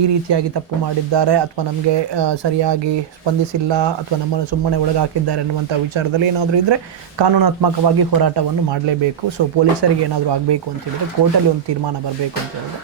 ಈ ರೀತಿಯಾಗಿ ತಪ್ಪು ಮಾಡಿದ್ದಾರೆ ಅಥವಾ ನಮಗೆ ಸರಿಯಾಗಿ ಸ್ಪಂದಿಸಿಲ್ಲ ಅಥವಾ ನಮ್ಮನ್ನು ಸುಮ್ಮನೆ ಒಳಗಾಕಿದ್ದಾರೆ ಅನ್ನುವಂಥ ವಿಚಾರದಲ್ಲಿ ಏನಾದರೂ ಇದ್ದರೆ ಕಾನೂನಾತ್ಮಕವಾಗಿ ಹೋರಾಟವನ್ನು ಮಾಡಲೇಬೇಕು. ಸೊ ಪೊಲೀಸರಿಗೆ ಏನಾದರೂ ಆಗಬೇಕು ಅಂತ ಹೇಳಿದರೆ ಕೋರ್ಟಲ್ಲಿ ಒಂದು ತೀರ್ಮಾನ ಬರಬೇಕು ಅಂತ ಹೇಳಿದ್ರೆ,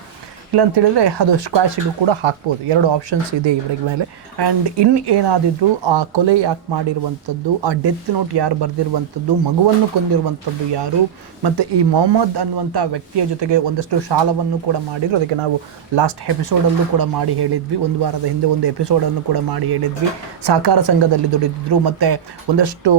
ಇಲ್ಲ ಅಂತೇಳಿದರೆ ಅದು ಸ್ಕ್ವಾಶಿಗೂ ಕೂಡ ಹಾಕ್ಬೋದು. 2 ಆಪ್ಷನ್ಸ್ ಇದೆ ಇವರಿಗೆ ಮೇಲೆ. ಆ್ಯಂಡ್ ಏನಾದಿದ್ರು ಆ ಕೊಲೆ ಯಾಕೆ ಮಾಡಿರುವಂಥದ್ದು, ಆ ಡೆತ್ ನೋಟ್ ಯಾರು ಬರೆದಿರುವಂಥದ್ದು, ಮಗುವನ್ನು ಕೊಂದಿರುವಂಥದ್ದು ಯಾರು, ಮತ್ತು ಈ ಮೊಹಮ್ಮದ್ ಅನ್ನುವಂಥ ವ್ಯಕ್ತಿಯ ಜೊತೆಗೆ ಒಂದಷ್ಟು ಶಾಲವನ್ನು ಕೂಡ ಮಾಡಿದ್ರು. ಅದಕ್ಕೆ ನಾವು ಲಾಸ್ಟ್ ಎಪಿಸೋಡಲ್ಲೂ ಕೂಡ ಮಾಡಿ ಹೇಳಿದ್ವಿ, 1 ವಾರದ ಹಿಂದೆ ಒಂದು ಎಪಿಸೋಡನ್ನು ಕೂಡ ಮಾಡಿ ಹೇಳಿದ್ವಿ. ಸಹಕಾರ ಸಂಘದಲ್ಲಿ ದುಡಿದಿದ್ರು, ಮತ್ತು ಒಂದಷ್ಟು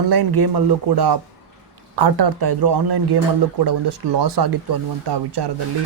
ಆನ್ಲೈನ್ ಗೇಮಲ್ಲೂ ಕೂಡ ಆಟ ಆಡ್ತಾಯಿದ್ರು. ಆನ್ಲೈನ್ ಗೇಮಲ್ಲೂ ಕೂಡ ಒಂದಷ್ಟು ಲಾಸ್ ಆಗಿತ್ತು ಅನ್ನುವಂಥ ವಿಚಾರದಲ್ಲಿ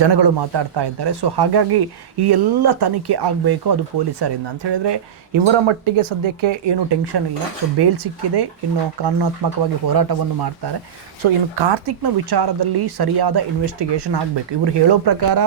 ಜನಗಳು ಮಾತಾಡ್ತಾ ಇದ್ದಾರೆ. ಸೊ ಹಾಗಾಗಿ ಈ ಎಲ್ಲ ತನಿಖೆ ಆಗಬೇಕು, ಅದು ಪೊಲೀಸರಿಂದ ಅಂತ ಹೇಳಿದರೆ ಇವರ ಮಟ್ಟಿಗೆ ಸದ್ಯಕ್ಕೆ ಏನೂ ಟೆನ್ಷನ್ ಇಲ್ಲ. ಸೊ ಬೇಲ್ ಸಿಕ್ಕಿದೆ, ಇನ್ನು ಕಾನೂನಾತ್ಮಕವಾಗಿ ಹೋರಾಟವನ್ನು ಮಾಡ್ತಾರೆ. ಸೊ ಇನ್ನು ಕಾರ್ತಿಕ್ನ ವಿಚಾರದಲ್ಲಿ ಸರಿಯಾದ ಇನ್ವೆಸ್ಟಿಗೇಷನ್ ಆಗಬೇಕು. ಇವರು ಹೇಳೋ ಪ್ರಕಾರ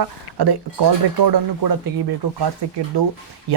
ಅದೇ ಕಾಲ್ ರೆಕಾರ್ಡನ್ನು ಕೂಡ ತೆಗಿಬೇಕು. ಕಾರ್ತಿಕ್ಕಿದ್ದು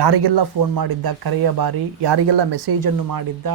ಯಾರಿಗೆಲ್ಲ ಫೋನ್ ಮಾಡಿದ್ದ, ಕರೆಯ ಬಾರಿ ಯಾರಿಗೆಲ್ಲ ಮೆಸೇಜನ್ನು ಮಾಡಿದ್ದ,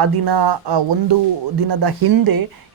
ಆ ದಿನ ಒಂದು ದಿನದ ಹಿಂದೆ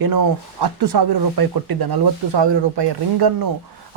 ಏನೋ 10,000 ರೂಪಾಯಿ ಕೊಟ್ಟಿದ್ದ, 40,000 ರೂಪಾಯಿ ರಿಂಗನ್ನು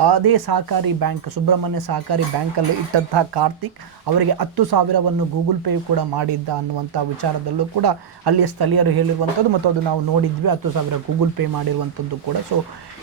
ಅದೇ ಸಹಕಾರಿ ಬ್ಯಾಂಕ್, ಸುಬ್ರಹ್ಮಣ್ಯ ಸಹಕಾರಿ ಬ್ಯಾಂಕಲ್ಲಿ ಇಟ್ಟಂತಹ ಕಾರ್ತಿಕ್ ಅವರಿಗೆ 10,000ವನ್ನು ಗೂಗಲ್ ಪೇ ಕೂಡ ಮಾಡಿದ್ದ ಅನ್ನುವಂಥ ವಿಚಾರದಲ್ಲೂ ಕೂಡ ಅಲ್ಲಿಯ ಸ್ಥಳೀಯರು ಹೇಳಿರುವಂಥದ್ದು, ಮತ್ತು ಅದು ನಾವು ನೋಡಿದ್ವಿ, 10,000 ಗೂಗಲ್ ಪೇ ಮಾಡಿರುವಂಥದ್ದು ಕೂಡ. ಸೊ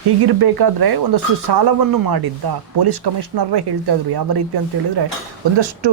ಹೀಗಿರಬೇಕಾದ್ರೆ ಒಂದಷ್ಟು ಸಾಲವನ್ನು ಮಾಡಿದ್ದ. ಪೊಲೀಸ್ ಕಮಿಷನರೇ ಹೇಳ್ತಾ ಇದ್ರು ಯಾವ ರೀತಿ ಅಂತ ಹೇಳಿದರೆ, ಒಂದಷ್ಟು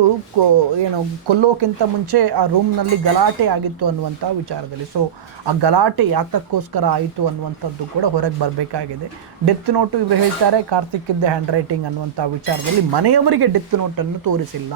ಕೊಲ್ಲೋಕ್ಕಿಂತ ಮುಂಚೆ ಆ ರೂಮ್ನಲ್ಲಿ ಗಲಾಟೆ ಆಗಿತ್ತು ಅನ್ನುವಂಥ ವಿಚಾರದಲ್ಲಿ. ಸೊ ಆ ಗಲಾಟೆ ಯಾತಕ್ಕೋಸ್ಕರ ಆಯಿತು ಅನ್ನುವಂಥದ್ದು ಕೂಡ ಹೊರಗೆ ಬರಬೇಕಾಗಿದೆ. ಡೆತ್ ನೋಟು ಇವರು ಹೇಳ್ತಾರೆ ಕಾರ್ತಿಕ್ಕಿದ್ದೆ ಹ್ಯಾಂಡ್ ರೈಟಿಂಗ್ ಅನ್ನುವಂಥ ವಿಚಾರದಲ್ಲಿ, ಮನೆಯವರಿಗೆ ಡೆತ್ ನೋಟನ್ನು ತೋರಿಸಿಲ್ಲ.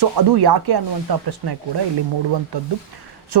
ಸೊ ಅದು ಯಾಕೆ ಅನ್ನುವಂಥ ಪ್ರಶ್ನೆ ಕೂಡ ಇಲ್ಲಿ ಮೂಡುವಂಥದ್ದು. ಸೊ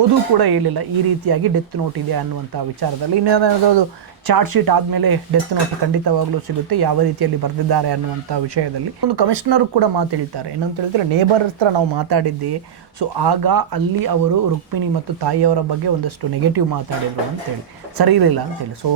ಓದು ಕೂಡ ಹೇಳಿಲ್ಲ ಈ ರೀತಿಯಾಗಿ ಡೆತ್ ನೋಟ್ ಇದೆ ಅನ್ನುವಂಥ ವಿಚಾರದಲ್ಲಿ. ಇನ್ನೇನಾದರೂ ಚಾರ್ಜ್ ಶೀಟ್ ಆದಮೇಲೆ ಡೆತ್ ನೋಟ್ ಖಂಡಿತವಾಗಲೂ ಸಿಗುತ್ತೆ, ಯಾವ ರೀತಿಯಲ್ಲಿ ಬರೆದಿದ್ದಾರೆ ಅನ್ನುವಂಥ ವಿಷಯದಲ್ಲಿ. ಒಂದು ಕಮಿಷನರ್ ಕೂಡ ಮಾತು ಹೇಳ್ತಾರೆ, ಏನಂತ ಹೇಳಿದ್ರೆ ನೇಬರ್ ಹತ್ರ ನಾವು ಮಾತಾಡಿದ್ದೆ. ಸೊ ಆಗ ಅಲ್ಲಿ ಅವರು ರುಕ್ಮಿಣಿ ಮತ್ತು ತಾಯಿಯವರ ಬಗ್ಗೆ ಒಂದಷ್ಟು ನೆಗೆಟಿವ್ ಮಾತಾಡಿದರು ಅಂತೇಳಿ, ಸರಿ ಇರಲಿಲ್ಲ ಅಂತೇಳಿ. ಸೊ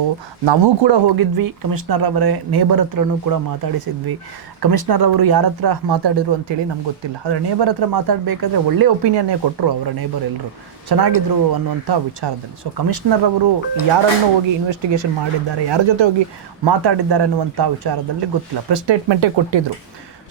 ನಾವು ಕೂಡ ಹೋಗಿದ್ವಿ, ಕಮಿಷನರ್ ಅವರೇ ನೇಬರ್ ಹತ್ರನೂ ಕೂಡ ಮಾತಾಡಿಸಿದ್ವಿ. ಕಮಿಷನರ್ ಅವರು ಯಾರ ಹತ್ರ ಮಾತಾಡಿದ್ರು ಅಂತೇಳಿ ನಮ್ಗೆ ಗೊತ್ತಿಲ್ಲ, ಆದರೆ ನೇಬರ್ ಹತ್ರ ಮಾತಾಡಬೇಕಾದ್ರೆ ಒಳ್ಳೆ ಒಪಿನಿಯನ್ನೇ ಕೊಟ್ಟರು ಅವರ ನೇಬರ್, ಎಲ್ಲರೂ ಚೆನ್ನಾಗಿದ್ರು ಅನ್ನುವಂಥ ವಿಚಾರದಲ್ಲಿ. ಸೊ ಕಮಿಷನರ್ ಅವರು ಯಾರನ್ನು ಹೋಗಿ ಇನ್ವೆಸ್ಟಿಗೇಷನ್ ಮಾಡಿದ್ದಾರೆ, ಯಾರ ಜೊತೆ ಹೋಗಿ ಮಾತಾಡಿದ್ದಾರೆ ಅನ್ನುವಂಥ ವಿಚಾರದಲ್ಲಿ ಗೊತ್ತಿಲ್ಲ, ಪ್ರೆಸ್ ಸ್ಟೇಟ್ಮೆಂಟೇ ಕೊಟ್ಟಿದ್ದರು.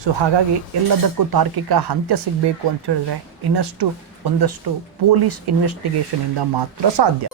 ಸೊ ಹಾಗಾಗಿ ಎಲ್ಲದಕ್ಕೂ ತಾರ್ಕಿಕ ಅಂತ್ಯ ಸಿಗಬೇಕು ಅಂತ ಹೇಳಿದ್ರೆ ಒಂದಷ್ಟು ಪೊಲೀಸ್ ಇನ್ವೆಸ್ಟಿಗೇಷನಿಂದ ಮಾತ್ರ ಸಾಧ್ಯ.